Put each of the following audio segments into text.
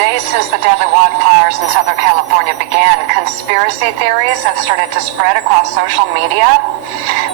days since the deadly wildfires in Southern California began, conspiracy theories have started to spread across social media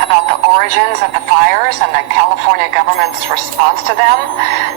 about the origins of the fires and the California government's response to them.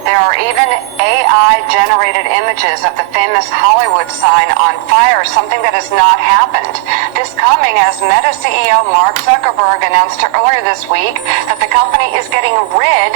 There are even AI-generated images of the famous Hollywood sign on fire, something that has not happened. This coming as Meta CEO Mark Zuckerberg announced earlier this week that the company is getting rid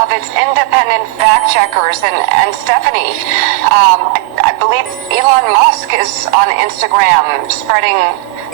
of its independent fact-checkers. And Stephanie, I believe Elon Musk is on Instagram spreading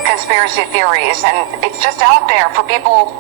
conspiracy theories, and it's just out there for people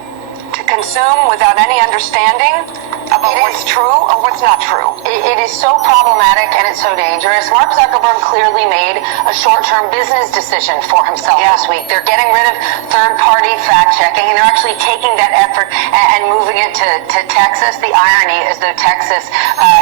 to consume without any understanding about what's true or what's not true. It is so problematic and it's so dangerous. Mark Zuckerberg clearly made a short-term business decision for himself this week. They're getting rid of third-party fact-checking, and they're actually taking that effort and moving it to Texas. The irony is, though Texas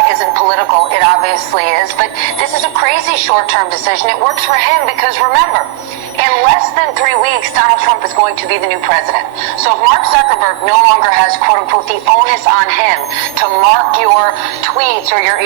isn't political, it obviously is. But this is a crazy short-term decision. It works for him because, remember, in less than 3 weeks, Donald Trump is going to be the new president. So if Mark Zuckerberg no longer has, quote-unquote, the onus on him to mark your tweets or your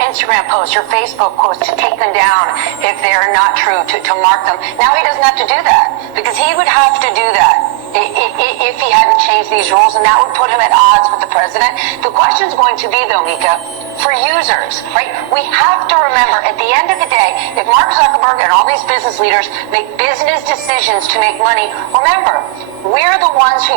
Instagram posts, your Facebook posts, to take them down if they are not true, to mark them. Now he doesn't have to do that, because he would have to do that if he hadn't changed these rules, and that would put him at odds with the president. The question's going to be, though, Mika, for users, right? We have to remember, at the end of the day, if Mark Zuckerberg and all these business leaders make business decisions to make money, remember, we're the ones who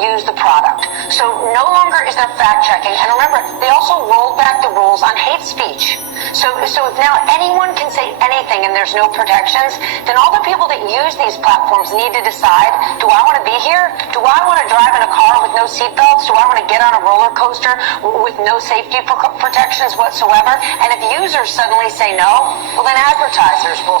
use the product. So no longer is there fact-checking. And remember, they also rolled back the rules on hate speech. So if now anyone can say anything and there's no protections, then all the people that use these platforms need to decide, do I want to be here? Do I want to drive in a car with no seatbelts? Do I want to get on a roller coaster with no safety protections whatsoever? And if users suddenly say no, well, then advertisers will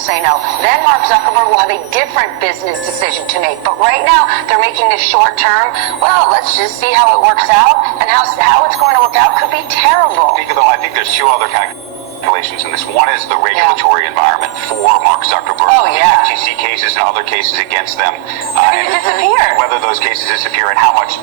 say no. Then Mark Zuckerberg will have a different business decision to make. But right now, they're making this short term, well, let's just see how it works out, and how it's going to work out could be terrible. Though I think there's two other calculations in this. One is the regulatory environment for Mark Zuckerberg. Oh, yeah. FTC cases and other cases against them. And disappear. Whether those cases disappear and how much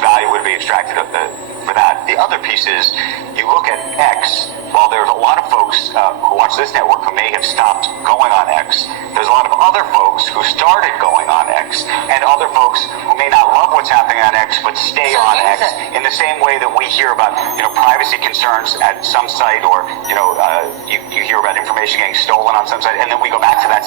value would be extracted for that. The other piece is, you look at X. While there's a lot of folks who watch this network who may have stopped going on X, there's a lot of other folks who started going on X, and other folks who may not love what's happening on X but stay on X. In the same way that we hear about privacy concerns at some site, or you hear about information getting stolen on some site, and then we go back to that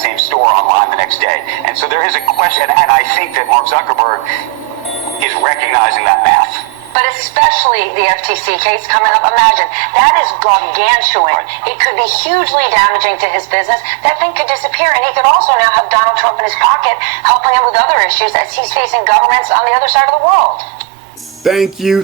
same store online the next day. And so there is a question, and I think that Mark Zuckerberg is recognizing that math. But especially the FTC case coming up. Imagine, that is gargantuan. It could be hugely damaging to his business. That thing could disappear, and he could also now have Donald Trump in his pocket, helping him with other issues as he's facing governments on the other side of the world. Thank you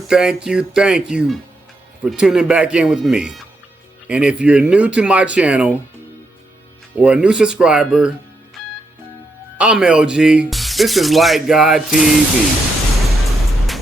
for tuning back in with me. And if you're new to my channel or a new subscriber, I'm LG. This is L.Y.T.E TV.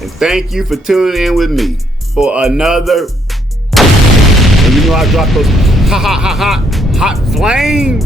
And thank you for tuning in with me for another. And you know I drop those hot flames.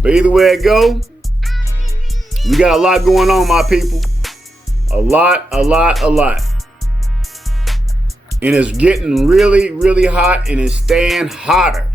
But either way it go, we got a lot going on, my people. A lot. And it's getting really hot, and it's staying hotter.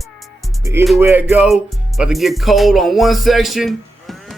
But either way it go, about to get cold on one section,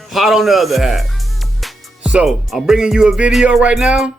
hot on the other half. So I'm bringing you a video right now.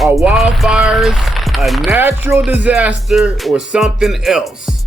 Are wildfires a natural disaster or something else?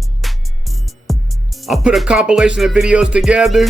I'll put a compilation of videos together.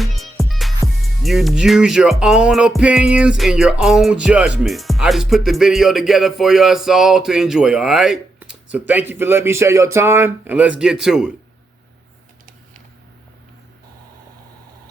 You use your own opinions and your own judgment. I just put the video together for us all to enjoy, all right? So thank you for letting me share your time, and let's get to it.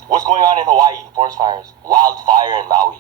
What's going on in Hawaii? Forest fires. Wildfire in Maui.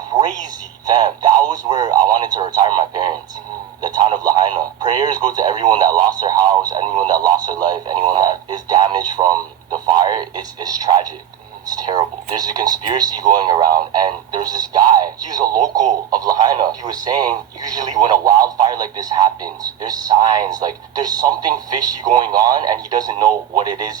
Crazy. Fam, that was where I wanted to retire my parents. The town of Lahaina. Prayers go to everyone that lost their house, anyone that lost their life, anyone that is damaged from the fire. It's tragic. It's terrible. There's a conspiracy going around, and there's this guy, he's a local of Lahaina. He was saying, usually when a wildfire like this happens, there's signs, like there's something fishy going on, and he doesn't know what it is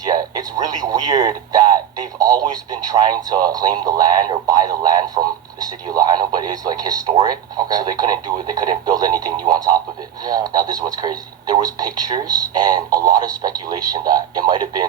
yet. It's really weird that they've always been trying to claim the land or buy the land from the city of Lahaina, but it's like historic, so they couldn't do it. They couldn't build anything new on top of it. Now this is what's crazy. There was pictures and a lot of speculation that it might have been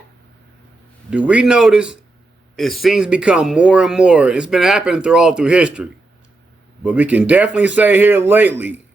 do we notice it seems to become more and more? It's been happening all through history. But we can definitely say here lately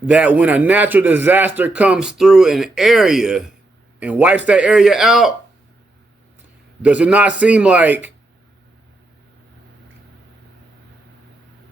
that when a natural disaster comes through an area and wipes that area out, does it not seem like,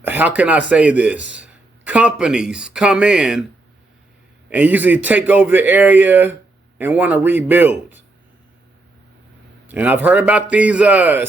how can I say this? Companies come in and usually take over the area and want to rebuild. And I've heard about these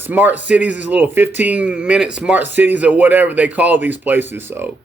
smart cities, these little 15-minute smart cities or whatever they call these places. So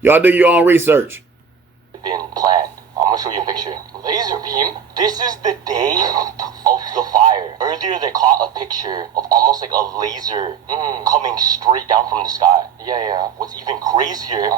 y'all do your own research. Been planned. I'm gonna show you a picture. Laser beam? This is the day of the fire. Earlier they caught a picture of almost like a laser coming straight down from the sky. Yeah. What's even crazier,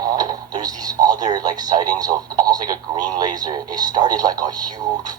there's these other like sightings of almost like a green laser. It started like a huge...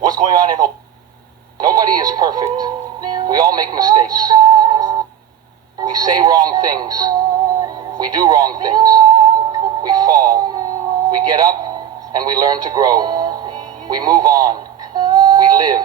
What's going on in... Nobody is perfect. We all make mistakes. We say wrong things. We do wrong things. We fall. We get up and we learn to grow. We move on. We live.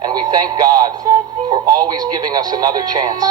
And we thank God for always giving us another chance.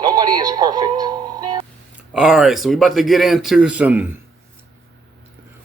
Nobody is perfect. All right, so we're about to get into some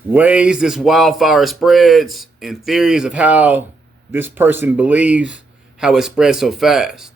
ways this wildfire spreads and theories of how this person believes how it spreads so fast.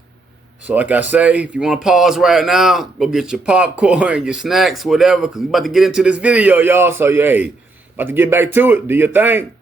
So like I say, if you want to pause right now, go get your popcorn, your snacks, whatever, because we're about to get into this video, y'all. So, hey, about to get back to it. Do your thing.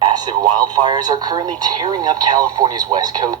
Massive wildfires are currently tearing up California's west coast.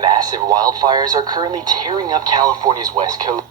Massive wildfires are currently tearing up California's west coast.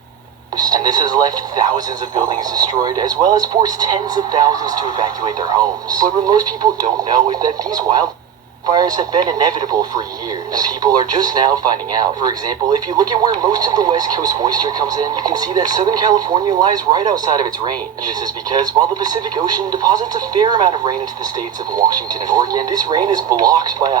And this has left thousands of buildings destroyed, as well as forced tens of thousands to evacuate their homes. But what most people don't know is that these wildfires have been inevitable for years, and people are just now finding out. For example, if you look at where most of the West Coast moisture comes in, you can see that Southern California lies right outside of its range. And this is because while the Pacific Ocean deposits a fair amount of rain into the states of Washington and Oregon, this rain is blocked by a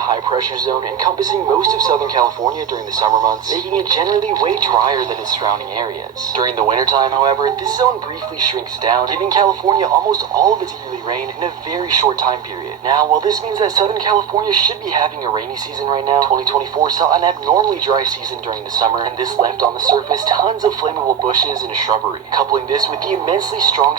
high-pressure zone encompassing most of Southern California during the summer months, making it generally way drier than its surrounding areas. During the wintertime, however, this zone briefly shrinks down, giving California almost all of its yearly rain in a very short time period. Now, while this means that Southern California should be having a rainy season right now, 2024 saw an abnormally dry season during the summer, and this left on the surface tons of flammable bushes and shrubbery. Coupling this with the immensely strong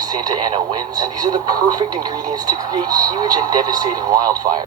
Santa Ana winds, and these are the perfect ingredients to create huge and devastating wildfires.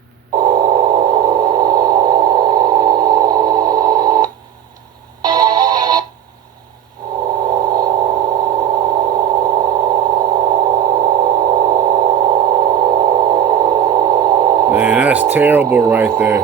Man, that's terrible right there.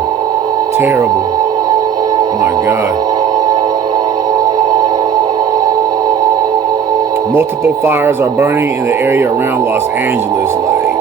Terrible. Oh my God. Multiple fires are burning in the area around Los Angeles, like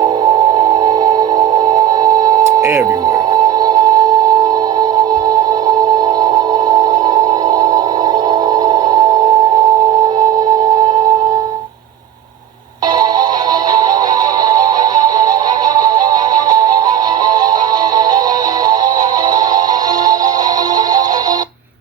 everywhere.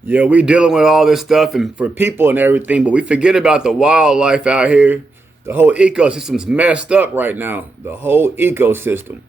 Yeah, we dealing with all this stuff and for people and everything, but we forget about the wildlife out here. The whole ecosystem's messed up right now. The whole ecosystem.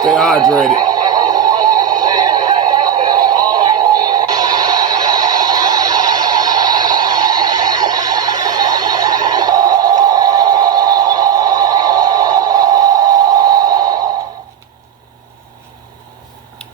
Stay hydrated.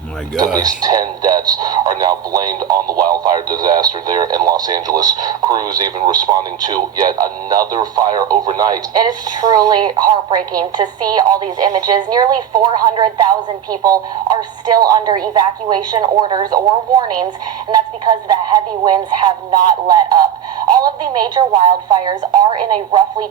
My At least 10 deaths are now blamed on the wildfire disaster there in Los Angeles. Crews even responding to yet another fire overnight. It is truly heartbreaking to see all these images. Nearly 400,000 people are still under evacuation orders or warnings, and that's because the heavy winds have not let up. All of the major wildfires are in a roughly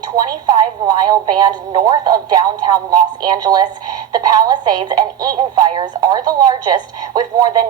25-mile band north of downtown Los Angeles. The Palisades and Eaton fires are the largest, with more than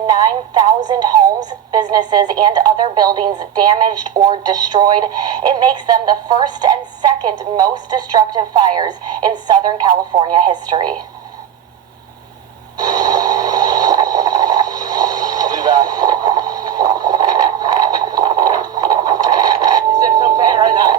9,000 homes, businesses, and other buildings damaged or destroyed. It makes them the first and second most destructive fires in Southern California history. I'll be back. He's okay right now.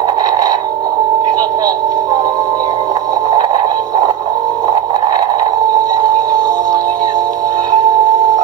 He's okay.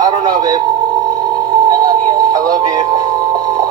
I don't know, babe. I love you. I love you.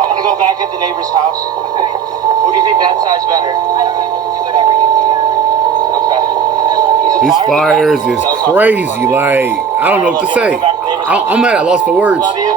I'm gonna go back at the neighbor's house. Who do you think that side's better? I don't know. Do whatever you can. Okay. These fires is crazy. Like, I don't know what to say. I'm at a loss for words. Love you.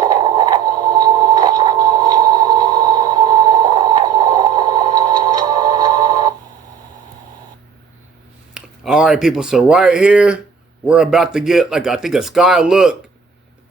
All right, people. So right here, we're about to get like I think a sky look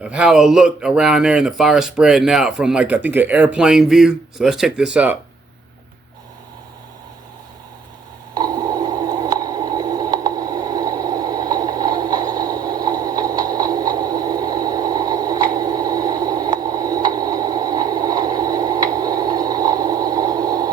of how it looked around there, and the fire spreading out from like I think an airplane view. So let's check this out.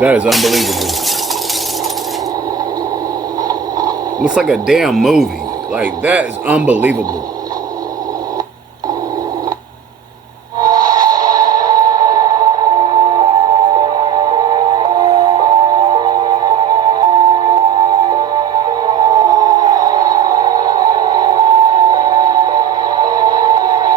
That is unbelievable. Looks like a damn movie. Like, that is unbelievable.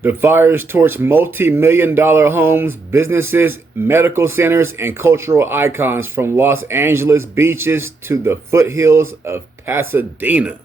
The fires torched multi-million-dollar homes, businesses, medical centers, and cultural icons from Los Angeles beaches to the foothills of Pasadena.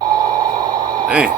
Man.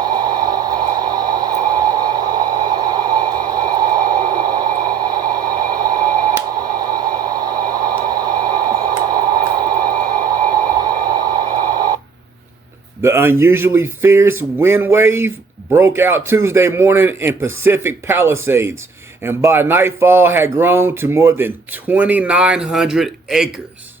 The unusually fierce wind wave broke out Tuesday morning in Pacific Palisades, and by nightfall had grown to more than 2,900 acres.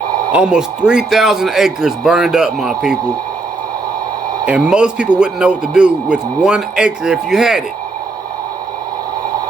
Almost 3,000 acres burned up, my people. And most people wouldn't know what to do with 1 acre if you had it.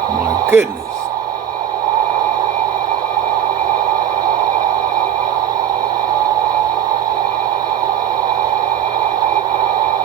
My goodness.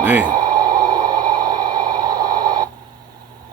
Man.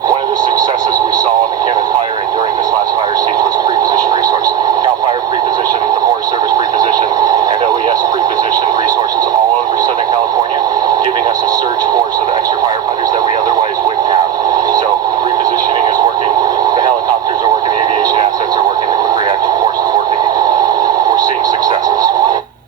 One of the successes we saw in the Cannon Fire and during this last fire siege was pre-position resource. CAL FIRE pre-positioned, the Forest Service pre-positioned, and OES pre-positioned resources all over Southern California, giving us a surge force of extra firefighters that we otherwise wouldn't have. So repositioning is working, the helicopters are working, the aviation assets are working, the quick reaction force is working. We're seeing successes.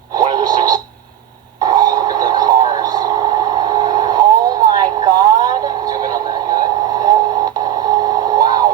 One of the successes. Look at the cars. Oh my God. Zoom in on that, good? Wow.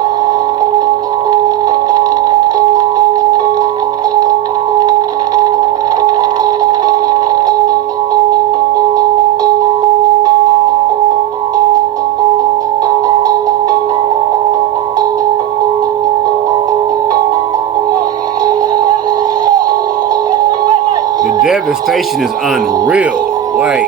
The devastation is unreal. Like,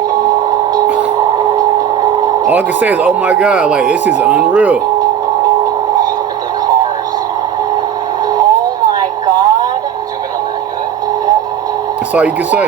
All I can say is, oh my God, like, this is unreal. Look at the cars. Oh my God. Zoom in on that, good? That's all you can say.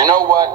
You know what?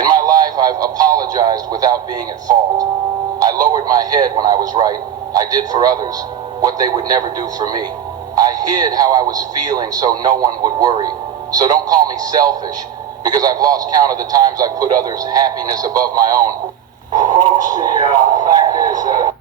In my life, I've apologized without being at fault. I lowered my head when I was right. I did for others what they would never do for me. I hid how I was feeling so no one would worry. So don't call me selfish, because I've lost count of the times I put others' happiness above my own. Folks, the fact is that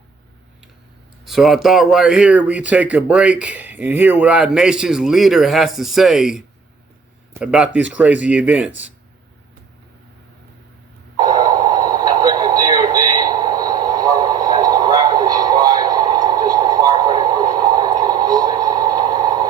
So I thought right here we take a break and hear what our nation's leader has to say about these crazy events. the DOD Department has to rapidly provide additional firefighting personnel into the building.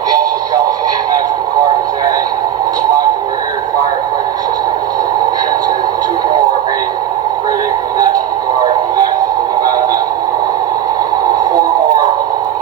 Also, California National Guard is adding a modular air firefighting system. Since 2 more are being ready for the National Guard and Nevada National Guard. 4 more.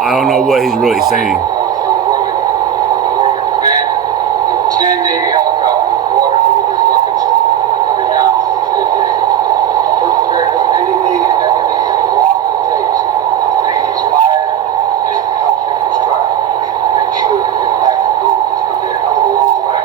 I don't know what he's really saying. From Command, 10 Navy helicopters, water delivery buckets coming down from Fiji. We're prepared for anything and everything that it takes to make these fires and help them construct. Make sure they get back to normal. It's going to be a hell of a long way.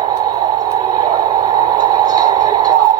It's going to take time.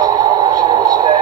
Helicopters here to stay.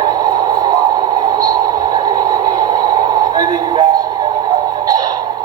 Everything they need. Anything you've asked me,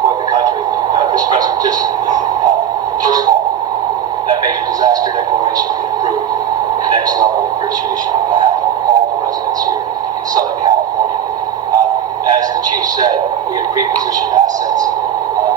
what the country, this president just, first of all, that major disaster declaration be approved. Next level of appreciation on behalf of all the residents here in Southern California. As the chief said, we have pre-positioned assets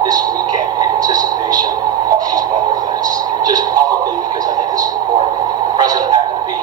this weekend in anticipation of these weather events. Just publicly, because I think this is important, the president happened to be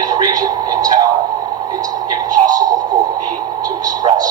in the region, in town. It's impossible for me to express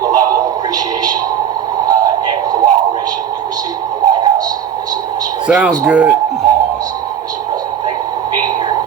the level of appreciation and cooperation we receive from the White House in this administration. Sounds good. All of us, Mr. President, thank you for being here.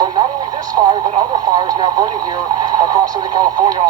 But not only this fire, but other fires now burning here across Southern California.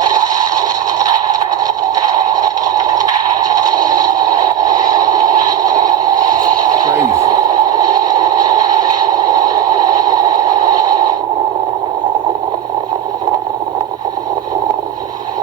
Crazy.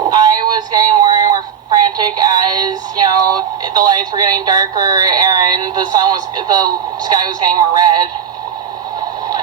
I was getting more and more frantic as, you know, the lights were getting darker and the sky was getting more red.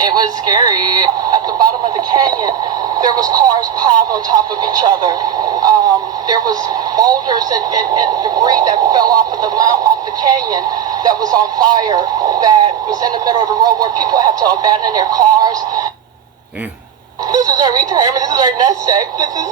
It was scary. At the bottom of the canyon, there was cars piled on top of each other. There was boulders and debris that fell off of off the canyon that was on fire, that was in the middle of the road where people had to abandon their cars. Damn. This is our retirement. This is our nest egg. This is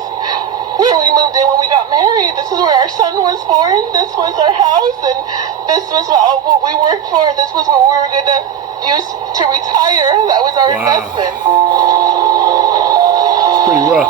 where we moved in when we got married. This is where our son was born. This was our house, and this was what we worked for. This was what we were going to use to retire. That was our investment. It's pretty rough.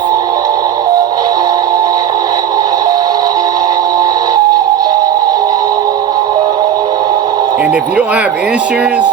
And if you don't have insurance,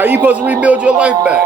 how you supposed to rebuild your life back?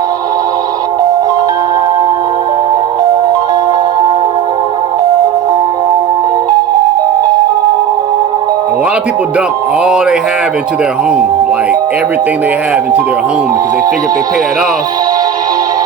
A lot of people dump all they have into their home, like everything they have into their home, because they figure if they pay that off,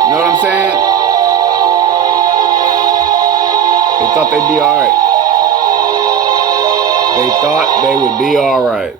you know what I'm saying? They thought they'd be all right. They thought they would be all right.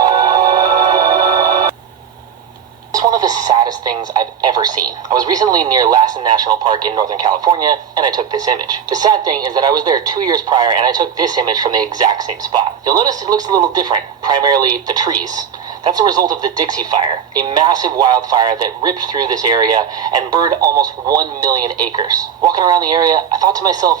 Things I've ever seen. I was recently near Lassen National Park in Northern California, and I took this image. The sad thing is that I was there 2 years prior, and I took this image from the exact same spot. You'll notice it looks a little different, primarily the trees. That's a result of the Dixie Fire, a massive wildfire that ripped through this area and burned almost 1 million acres. Walking around the area, I thought to myself,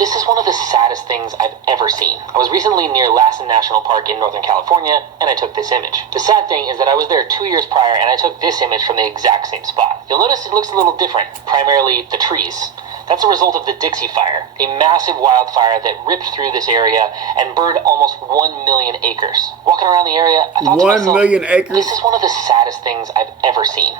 this is one of the saddest things I've ever seen. I was recently near L.I.T.E National Park in Northern California, and I took this image. The sad thing is that I was there 2 years prior, and I took this image from the exact same spot. You'll notice it looks a little different, primarily the trees. That's a result of the Dixie Fire, a massive wildfire that ripped through this area and burned almost 1 million acres. Walking around the area, I thought to myself, 1 million acres? this is one of the saddest things I've ever seen.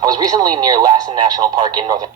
I was recently near L.I.T.E National Park in Northern.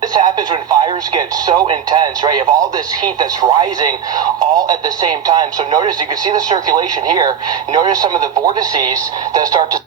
This happens when fires get so intense, right? You have all this heat that's rising all at the same time. So notice, you can see the circulation here. Notice some of the vortices that start to...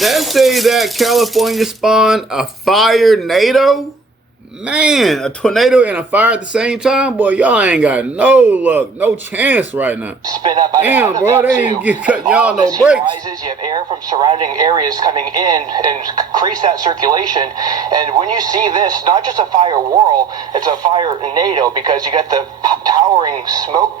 That say that California spawned a fire tornado? Man, a tornado and a fire at the same time? Boy, y'all ain't got no luck, no chance right now. Spin up. Damn, bro, they ain't cutting y'all no breaks. Rises, you have air from surrounding areas coming in and increase that circulation. And when you see this, not just a fire whirl, it's a fire tornado because you got the towering smoke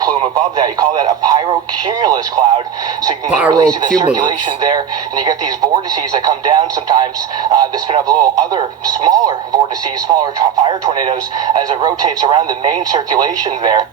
plume above that. You call that a pyrocumulus cloud. So you can really see the circulation there. And you get these vortices that come down sometimes that spin up little other smaller vortices, smaller fire tornadoes as it rotates around the main circulation there.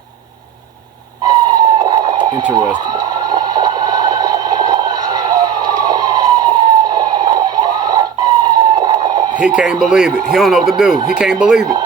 Interesting. He can't believe it. He don't know what to do. He can't believe it.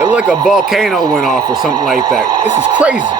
It's like a volcano went off or something like that. This is crazy.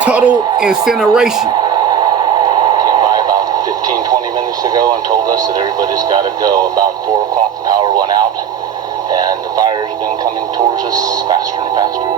Total incineration. Came by about 15, 20 minutes ago and told us that everybody's got to go. About 4 o'clock, the power went out, and the fire's been coming towards us faster and faster.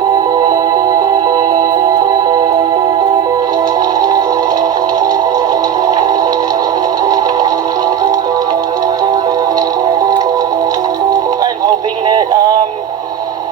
I'm hoping that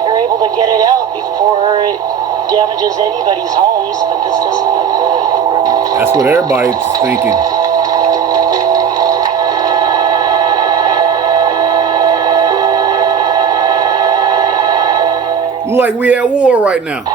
they're able to get it out before it damages anybody's homes, but this doesn't look good. That's what everybody's thinking. Like we at war right now.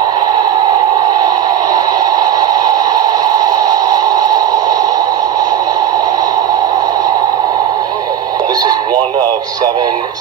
This is one of 7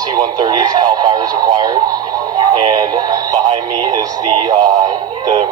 C-130s CAL FIRE's acquired, and behind me is the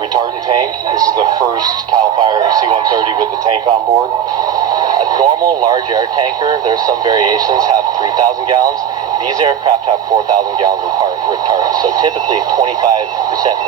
retardant tank. This is the first CAL FIRE C-130 with the tank on board. A normal large air tanker, there's some variations, have 3,000 gallons. These aircraft have 4,000 gallons of retardant, so typically 25%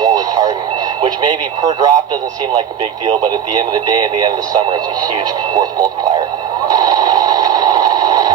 more retardant, which maybe per drop doesn't seem like a big deal, but at the end of the day, at the end of the summer, it's a huge force multiplier.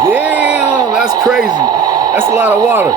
Damn, that's crazy. That's a lot of water.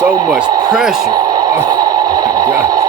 So much pressure. Oh my God.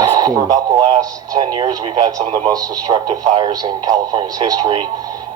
That's cool. For about the last 10 years, we've had some of the most destructive fires in California's history,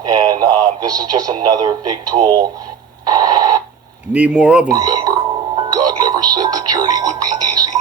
and this is just another big tool. Need more of them. Remember, God never said the journey would be easy,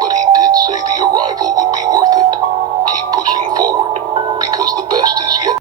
but He did say the arrival would be worth it. Keep pushing forward, because the best is yet.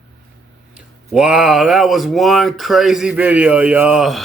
Wow, that was one crazy video, y'all.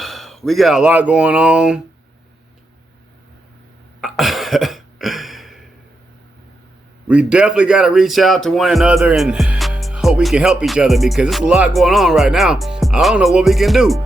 We got a lot going on. We definitely got to reach out to one another and hope we can help each other because there's a lot going on right now. I don't know what we can do.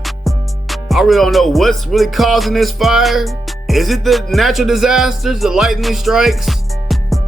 I really don't know what's really causing this fire. Is it the natural disasters, the lightning strikes?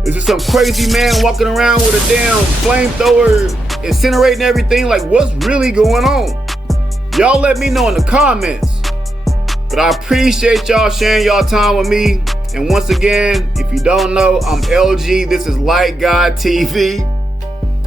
Is it some crazy man walking around with a damn flamethrower, incinerating everything? Like, what's really going on? Y'all let me know in the comments. But I appreciate y'all sharing y'all time with me. And once again, if you don't know, I'm LG. This is Light God TV.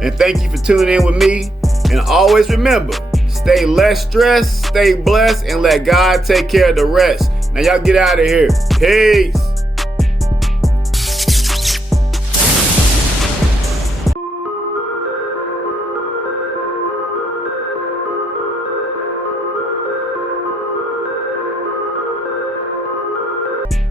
And thank you for tuning in with me. And always remember, stay less stressed, stay blessed, and let God take care of the rest. Now y'all get out of here. Peace.